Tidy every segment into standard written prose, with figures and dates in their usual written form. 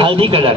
हल्दी कलर।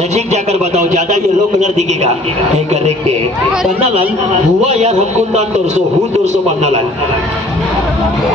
नजीक जाकर बताओ, ज्यादा येलो कलर दिखेगा। है करेक्ट है। पन्नालाल हुआ यार हक्कुंदान तोरसो, हु तोरसो पन्नालाल।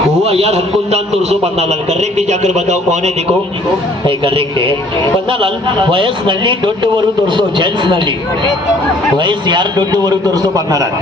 हुआ यार हक्कुंदान तोरसो पन्नालाल। करेक्ट जाकर बताओ कौन है, देखो। है करेक्ट है। पन्नालाल वयस नल्ली दोड्डवरू तोरसो, जेंट्स नल्ली। वयस यार दोड्डवरू तोरसो पन्नालाल।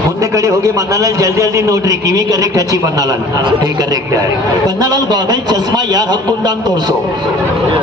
ಮುಂದೆ ಕಡೆ ಹೋಗಿ पन्नालाल जल्दी जल्दी नोड्री, किवी करेक्ट हची पन्नालाल। हे करेक्ट है। पन्नालाल गॉगल चश्मा यार हक्कुंदान तोरसो।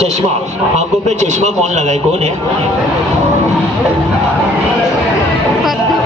चश्मा, आंखों पे चश्मा कौन लगाए, कौन है?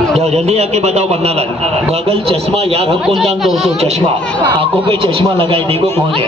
जाओ जल्दी आके बताओ पन्नालाल। गॉगल चश्मा यार हक्कुंदान तोरसो, चश्मा आंखों पे चश्मा लगाए, देखो कौन है।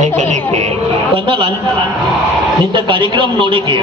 हे करेक्ट है। पन्नालाल ಇಂಥ ಕಾರ್ಯಕ್ರಮ ನೋಡಕ್ಕೆ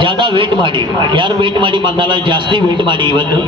ज्यादा ವೇಟ್ ಮಾಡಿ, ಯಾರು ವೇಟ್ ಮಾಡಿ पन्नालाल ಜಾಸ್ತಿ ವೇಟ್ ಮಾಡಿ ಇವತ್ತು,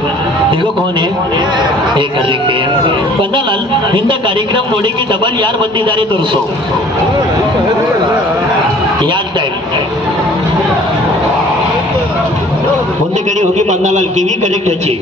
देखो कौन है। हे करेक्ट है। पन्नालाल ಇಂಥ ಕಾರ್ಯಕ್ರಮ ನೋಡಕ್ಕೆ ಡಬಲ್ ಯಾರು ಬಂದಿದ್ದಾರೆ ತೋರಿಸೋ, याद टाइम। ಮುಂದೆ ಕಡೆ ಹೋಗಿ पन्नालाल ಕಿವಿ ಕರೆಕ್ಟ್ ಹಚ್ಚಿ,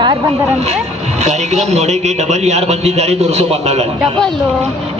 ಯಾರು ಬಂದಾರಂತೆ कार्यक्रम नोड़े के डबल यार बंदीदारी 200 पन्नालाल। डबल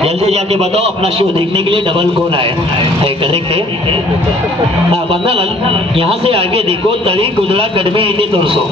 जल्दी जाके बताओ अपना शो देखने के लिए डबल कौन आए। है करेक्ट है। हाँ पन्नालाल यहाँ से आगे देखो, तली कुदड़ा कड़मे इतने 200,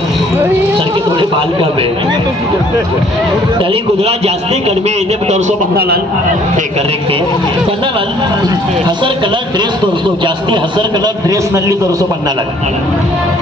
सर के थोड़े बाल कम है। तली कुदड़ा जास्ती कड़मे इतने 200 पन्नालाल। है करेक्ट है। पन्नालाल हसर कलर ड्रेस 200, जास्ती हसर कलर ड्रेस नल्ली 200 पन्नालाल।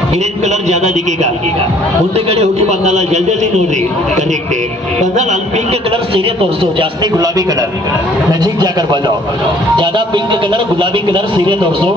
ग्रीन कलर ज्यादा दिखेगा। ಮುಂದೆ ಕಡೆ ಹೋಗಿ पन्नालाल जल्दी जल्दी नोड्री। करेक्ट है। पन्नालाल पिंक कलर सीरे तोरसो, जास्ती गुलाबी कलर। नजीक जाकर बताओ, ज्यादा पिंक कलर गुलाबी कलर सीरे तोरसो।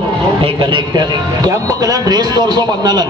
है करेक्ट। कैंप कलर ड्रेस तोरसो पन्नालाल,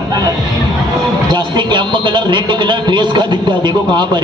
जास्ती कैंप कलर रेड कलर ड्रेस का दिखता है, देखो कहाँ पर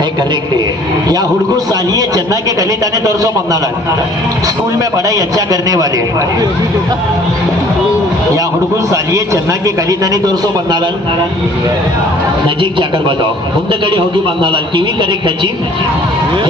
है करेक्ट है। या हुड़कू सालिए चन्ना के कलिताने तोरसो पन्नालाल, स्कूल में पढ़ाई अच्छा करने वाले। या हुड़कू सालिए चन्ना के कलिताने तोरसो पन्नालाल। नजीक जाकर बताओ, ಮುಂದೆ ಕಡೆ ಹೋಗಿ पन्नालाल ಕಿವಿ करेक्ट हची।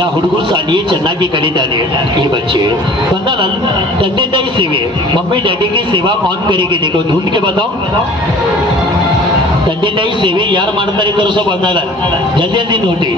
या हुड़गुर सालिए चन्ना की कलिताने, ये बच्चे। पन्नालाल तंदे ताई सेवे, मम्मी डैडी की सेवा कौन करेगी, देखो ढूंढ के बताओ। ತಂದೆ ತಾಯಿ ಸೇವೆ ಯಾರು ಮಾಡ್ತಾರೆ ತೋರಿಸೋ पन्नालाल, जल्दी जल्दी नोटी।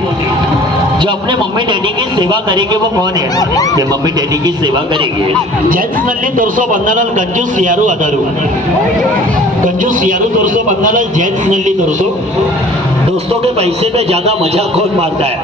जो अपने मम्मी डैडी की सेवा करेगी वो कौन है, ये मम्मी डैडी की सेवा करेगी। जेंट्स नल्ली तोरिसो पन्नालाल कंजूस यारू अदारू, कंजूस यारू तोरिसो पन्नालाल जेंट्स नल्ली तोरिसो। दोस्तों के पैसे पे ज्यादा मजाक कौन मारता है,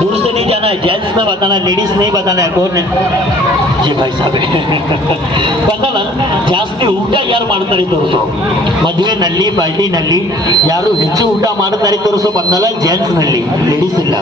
दूर से नहीं जाना है, जेंट्स में बताना है, लेडीज नहीं बताना है, कौन है जी भाई साहब। पन्नालाल ಜಾಸ್ತಿ ಊಟ ಯಾರು ಮಾಡ್ತಾರೆ ತೋರಿಸೋ, ಮದುವೆ ನಲ್ಲಿ ಪಾರ್ಟಿ ನಲ್ಲಿ ಯಾರು ಹೆಚ್ಚು ಊಟ ಮಾಡ್ತಾರೆ ತೋರಿಸೋ पन्नालाल जेंट्स ನಲ್ಲಿ, लेडीज ಇಲ್ಲ।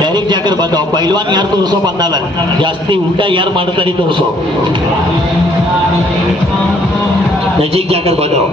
डायरेक्ट जाकर बताओ पहलवान यार तोरिसो पन्नालाल, ಜಾಸ್ತಿ ಊಟ ಯಾರು ಮಾಡ್ತಾರೆ ತೋರಿಸೋ। नजीक जाकर बताओ,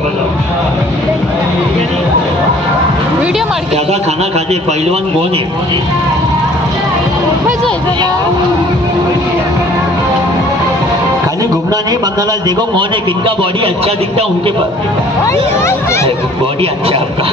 वीडियो मार के ज्यादा खाना खाते पहलवान कौन है। खाली घूमना नहीं पन्नालाल, देखो कौन है, किनका बॉडी अच्छा दिखता है उनके पास, बॉडी अच्छा आपका।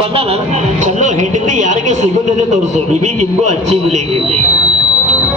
पन्नालाल चलो ಹೆಂಡತಿ ಯಾರಿಗೆ ಸಿಗುತ್ತದೆ ತೋರಿಸೋ, बीबी किनको अच्छी मिलेगी।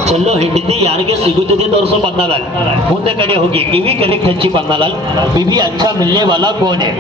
चलो ಹೆಂಡತಿ ಯಾರಿಗೆ ಸಿಗುತ್ತದೆ ತೋರಿಸೋ पन्नालाल। ಮುಂದೆ ಕಡೆ ಹೋಗಿ ಕಿವಿ ಕರೆಕ್ಟ್ ಹಚ್ಚಿ पन्नालाल, बीबी अच्छा मिलने वाला कौन है,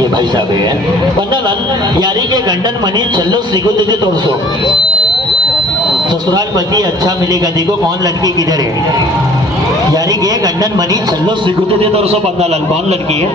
ये भाई साहब है। पन्नालाल याರಿಗೆ ಗಂಡನ ಮನೆ चलो ಸಿಗುತ್ತದೆ ತೋರಿಸೋ, ससुराल पति अच्छा मिलेगा, देखो कौन लड़की किधर है। याರಿಗೆ ಗಂಡನ ಮನೆ चलो ಸಿಗುತ್ತದೆ ತೋರಿಸೋ पन्नालाल, कौन लड़की है।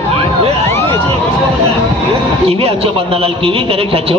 कीवी अच्छो पन्नालाल, कीवी करेक्ट अच्छो।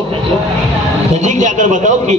नजीक जाकर बताओ कि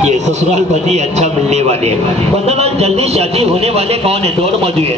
ये ससुराल पति अच्छा मिलने वाले। पन्नालाल जल्दी शादी होने वाले कौन है, दौड़ मधुए,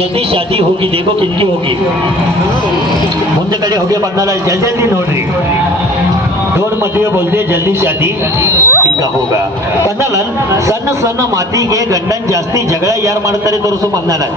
जल्दी शादी होगी, देखो किनकी होगी। ಮುಂದೆ ಕಡೆ ಹೋಗಿ पन्नालाल जल्दी जल्दी नोड्री, दौड़ मधुए बोलते जल्दी शादी इनका होगा। पन्नालाल ಸಣ್ಣ ಸಣ್ಣ ಮಾತಿಗೆ ಗಂಡನ್ ಜಾಸ್ತಿ ಜಗಳ ಯಾರು ಮಾಡ್ತಾರೆ ತೋರಿಸು पन्नालाल,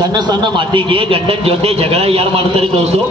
ಸಣ್ಣ ಸಣ್ಣ ಮಾತಿಗೆ ಗಂಡನ್ ಜೊತೆ ಜಗಳ ಯಾರು ಮಾಡ್ತಾರೆ ತೋರಿಸು,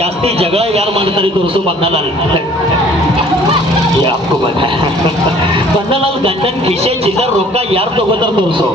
ಜಾಸ್ತಿ ಜಗಳ ಯಾರು ಮಾಡ್ತಾರೆ ತೋರಿಸು पन्नालाल। ये आपको पता है। पन्नालाल गंडन खिसे चिल्लर रोका यार तोगोतर तोरिसो,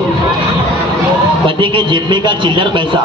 पति के जेब में का चिल्लर पैसा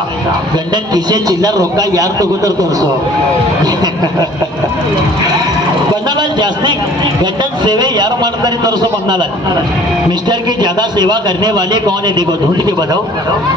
गंडन खिसे चिल्लर रोका यार तोगोतर तोरिसो। पन्नालाल ಜಾಸ್ತಿ गड्ढन सेवे यार ಮಾಡ್ತಾರೆ ತೋರಿಸೋ ಬಂದಲ್ಲ मिस्टर की ज्यादा सेवा करने वाले कौन है देखो ढूंढ के बताओ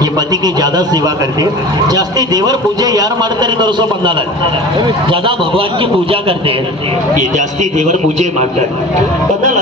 ये पति की ज्यादा सेवा करते जास्ती देवर पूजे यार ಮಾಡ್ತಾರೆ ತೋರಿಸೋ ಬಂದಲ್ಲ ज्यादा भगवान की पूजा करते हैं ये जास्ती देवर पूजे ಮಾಡ್ತಾರೆ ಬಂದಲ್ಲ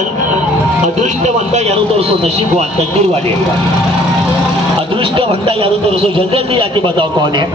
ಅದೃಷ್ಟವಂತ ಯಾರು ತೋರಿಸೋ ನಶೀಬವಾನ್ तकदीरवाले ಅದೃಷ್ಟವಂತ ಯಾರು ತೋರಿಸೋ ಜಲ್ದಿ ಯಾಕೆ बताओ कौन है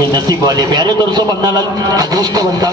ये नसीब वाले प्यारे तोरिसो ಬಂದಲ್ಲ ಅದೃಷ್ಟವಂತ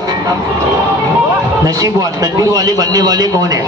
नसीब वाले तकदीर वाले बनने वाले कौन है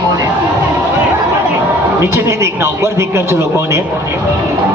नीचे नहीं देखना ऊपर देखकर चलो कौन है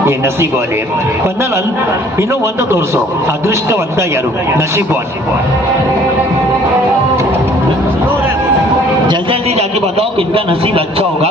ये नसीब वाले पन्नल इನ್ನು ಒಂದು ತೋರಿಸೋ ಅದೃಷ್ಟವಂತ ಯಾರು नसीब वाले जल्दी जाके बताओ किनका नसीब अच्छा होगा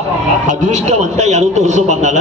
ಅದೃಷ್ಟವಂತ ಯಾರು ತೋರಿಸೋ ಬಂದಲ್ಲ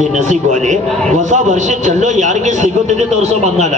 ये नसीब वाले ಹೊಸ ವರ್ಷ चलो यार के सिगुತ್ತಿದೆ ತೋರಿಸೋ ಬಂದಲ್ಲ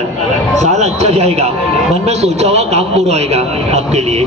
साल अच्छा जाएगा मन में सोचा हुआ काम पूरा होएगा आपके लिए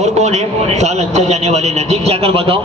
और कौन है साल अच्छा जाने वाले नजीक जाकर बताओ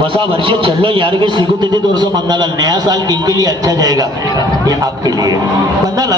ಹೊಸ ವರ್ಷ चलो यार के सिगुತ್ತಿದೆ तोरिसो ಬಂದಲ್ಲ नया साल किनके लिए अच्छा जाएगा ये आपके लिए बंदल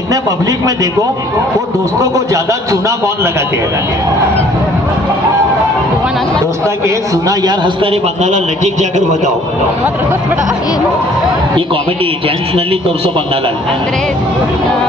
इतने पब्लिक में देखो वो दोस्तों को ज्यादा चुना कौन लगाते हैं दोस्ता के सुना यार हंसता रे बंगाला नजीक जाकर बताओ ಮಾತ್ರ ಗೊತ್ತಬೇಡ ये कॉमेडी जेंट्स ನಲ್ಲಿ ತೋರಿಸೋ ಬಂಗಾಲ ಅಂದ್ರೆ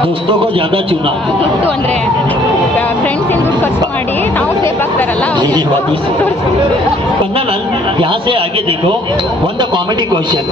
दोस्तों को ज्यादा चुना ದುಡ್ಡು ಅಂದ್ರೆ ಫ್ರೆಂಡ್ಸ್ ಇಂದ ದುಡ್ಡು ಖರ್ಚು ಮಾಡಿ ನಾವು ಸೇಫ್ ಆಗ್ತಾರಲ್ಲ ये बात भी ಬಂಗಾಲ यहाँ से आगे देखो ಒಂದು ಕಾಮಿಡಿ ಕ್ವೆಶ್ಚನ್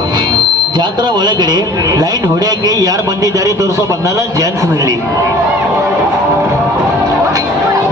ಜಾತ್ರಾ ಒಳಗಡೆ ಲೈನ್ ಹೊಡೆಯಕ್ಕೆ ಯಾರು ಬಂದಿದ್ದಾರೆ ತೋರಿಸೋ ಬಂಗಾಲ ಜೆಂಟ್ಸ್ ನಲ್ಲಿ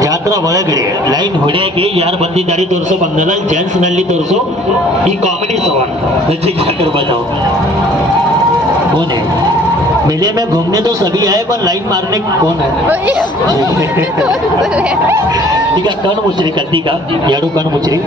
ಜಾತ್ರಾ ಒಳಗಡೆ ಲೈನ್ ಹೊಡೆಯಕ್ಕೆ ಯಾರು ಬಂದಿದ್ದಾರೆ ತೋರಿಸೋ ಬಂದಲ್ಲ ಜೆಂಟ್ಸ್ ನಲ್ಲಿ ತೋರಿಸೋ ಈ ಕಾಮಿಡಿ सवाल नजीक जाकर बताओ कौन है मेले में घूमने तो सभी आए पर लाइन मारने कौन है ठीक है कण मुचरी कत्ती का यारू कण मुचरी